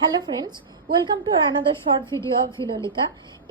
Hello friends, welcome to another short video of ভিলোলিকা।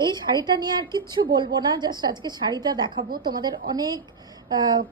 এই শাড়িটা নিয়ে আর কিচ্ছু বলবো না, জাস্ট আজকে শাড়িটা দেখাবো। তোমাদের অনেক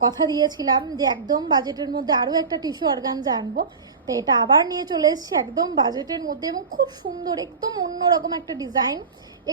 কথা দিয়েছিলাম যে একদম বাজেটের মধ্যে আরও একটা টিস্যু অর্গানজা আনবো, তো এটা আবার নিয়ে চলে এসেছি একদম বাজেটের মধ্যে এবং খুব সুন্দর, একদম অন্যরকম একটা ডিজাইন।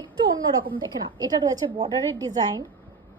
একটু অন্যরকম দেখে নাও, এটা রয়েছে বর্ডারের ডিজাইন,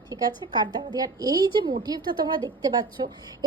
ঠিক আছে, কাটদানা দিয়ে। আর এই যে মোটিভটা তোমরা দেখতে পাচ্ছ,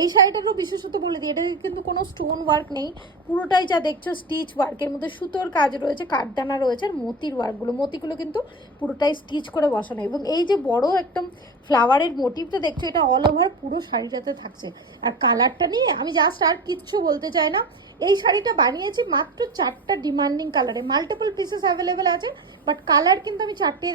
এই শাড়িটারও বিশেষত বলে দিই, এটা কিন্তু কোনো স্টোন ওয়ার্ক নেই, পুরোটাই যা দেখছো স্টিচ ওয়ার্কের মধ্যে সুতোর কাজ রয়েছে, কাটদানা রয়েছে, আর মতির মতিগুলো কিন্তু পুরোটাই স্টিচ করে বসানো। এবং এই যে বড় একদম ফ্লাওয়ারের মোটিভটা দেখছো, এটা অল ওভার পুরো শাড়িটাতে থাকছে। আর কালারটা নিয়ে আমি জাস্ট আর কিচ্ছু বলতে চাই না। এই শাড়িটা বানিয়েছি মাত্র 4টা ডিমান্ডিং কালারে, মাল্টিপল পিসেস অ্যাভেলেবেল আছে, বাট কালার কিন্তু আমি 4টেই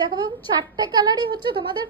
দেখাবো। এবং 4টা কালারই হচ্ছে তোমাদের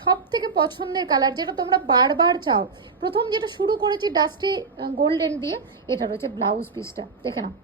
সব থেকে পছন্দের কালার, যেটা তোমরা বারবার চাও। প্রথম যেটা শুরু করেছি ডাস্টি গোল্ডেন দিয়ে, এটা রয়েছে ব্লাউজ পিসটা, দেখে নাও,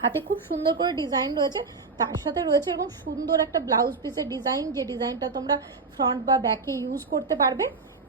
হাতে খুব সুন্দর করে ডিজাইন রয়েছে, তার সাথে রয়েছে এবং সুন্দর একটা ব্লাউজ পিসের ডিজাইন, যে ডিজাইনটা তোমরা ফ্রন্ট বা ব্যাকে ইউজ করতে পারবে।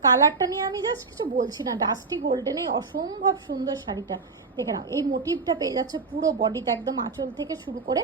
কালারটা নিয়ে আমি জাস্ট কিছু বলছি না, ডাস্টি গোল্ডেনে অসম্ভব সুন্দর শাড়িটা, দেখে নাও। এই মোটিভটা পেয়ে যাচ্ছে পুরো বডিতে, একদম আঁচল থেকে শুরু করে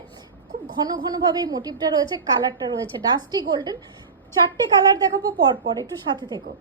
খুব ঘন ঘনভাবে এই মোটিভটা রয়েছে, কালারটা রয়েছে ডাস্টি গোল্ডেন। 4টে কালার দেখাবো পর, একটু সাথে থেকো।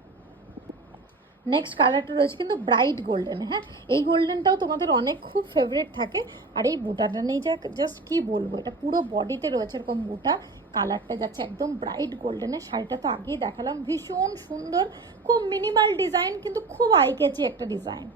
নেক্সট কালারটা রয়েছে কিন্তু ব্রাইট গোল্ডেন। হ্যাঁ, এই গোল্ডেনটাও তোমাদের অনেক খুব ফেভারিট থাকে। আর এই বুটাটা নেই, যা জাস্ট কি বলবো, এটা পুরো বডিতে রয়েছে এরকম বুটা, কালারটা যাচ্ছে একদম ব্রাইট গোল্ডেনের। শাড়িটা তো আগেই দেখালাম, ভীষণ সুন্দর, খুব মিনিমাল ডিজাইন কিন্তু খুব আই ক্যাচি একটা ডিজাইন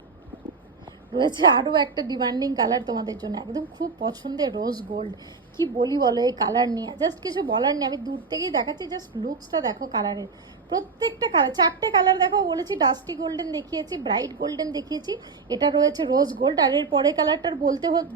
রয়েছে। আরও একটা ডিমান্ডিং কালার তোমাদের জন্য, একদম খুব পছন্দের রোজ গোল্ড। কি বলি বলো এই কালার নিয়ে, জাস্ট কিছু বলার নেই, আমি দূর থেকেই দেখাচ্ছি, জাস্ট লুকসটা দেখো কালারের। প্রত্যেকটা কালার, 4টে কালার দেখো, বলেছি ডাস্টি গোল্ডেন দেখিয়েছি, ব্রাইট গোল্ডেন দেখিয়েছি, এটা রয়েছে রোজ গোল্ড। আর এর পরের কালারটার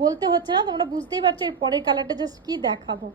বলতে হচ্ছে না, তোমরা বুঝতেই পারছো এর পরের কালারটা জাস্ট কি দেখাবো।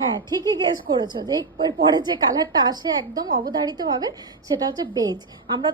হ্যাঁ, ঠিকই গেস করেছো, যে পরে যে কালারটা আসে একদম অবধারিতভাবে, সেটা হচ্ছে বেজ।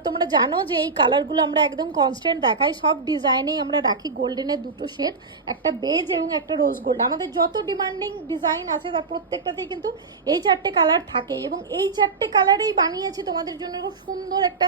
তোমরা জানো যে এই কালারগুলো আমরা একদম কনস্ট্যান্ট দেখাই, সব ডিজাইনেই আমরা রাখি গোল্ডেনের দুটো শেড, একটা বেজ এবং একটা রোজ গোল্ড। আমাদের যত ডিমান্ডিং ডিজাইন আছে তার প্রত্যেকটাতেই কিন্তু এই 4টে কালার থাকে, এবং এই 4টে কালারেই বানিয়েছি তোমাদের জন্য খুব সুন্দর একটা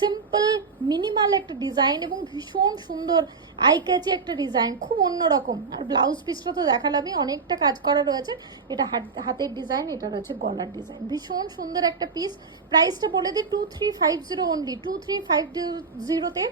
সিম্পল মিনিমাল একটা ডিজাইন, এবং ভীষণ সুন্দর আই ক্যাচি একটা ডিজাইন, খুব অন্যরকম। আর ব্লাউজ পিসটা তো দেখালামই, অনেকটা কাজ করা রয়েছে, এটা হাতের ডিজাইন, এটা রয়েছে গলার ডিজাইন, ভীষণ সুন্দর একটা পিস। প্রাইসটা বলে দিই 2350 অনলি, 2350তে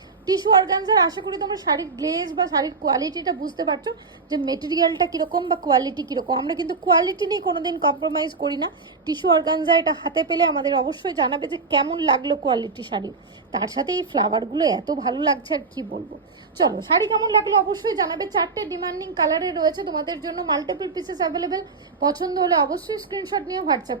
টিস্যু অর্গানজার। আশা করি তোমরা শাড়ির গ্লেজ বা শাড়ির কোয়ালিটিটা বুঝতে পারছো, যে মেটেরিয়ালটা কীরকম বা কোয়ালিটি কীরকম। আমরা কিন্তু কোয়ালিটি নিয়ে কোনোদিন কম্প্রোমাইজ করি না। টিস্যু অর্গানজা এটা হাতে পেলে আমাদের অবশ্যই জানাবে যে কেমন লাগলো কোয়ালিটি শাড়ি। তার সাথে এই ফ্লাওয়ারগুলো এত ভালো লাগছে, আর কি বলবো। চলো, শাড়ি কেমন লাগলো অবশ্যই জানাবে। 4টে ডিমান্ডিং কালারে রয়েছে তোমাদের জন্য, মাল্টিপল পিসেস অ্যাভেলেবেল। পছন্দ হলে অবশ্যই স্ক্রিনশট নিয়ে হোয়াটসঅ্যাপ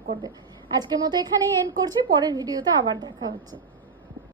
করবে। আজকের মতো এখানেই এন্ড করছি, পরের ভিডিওতে আবার দেখা হচ্ছে।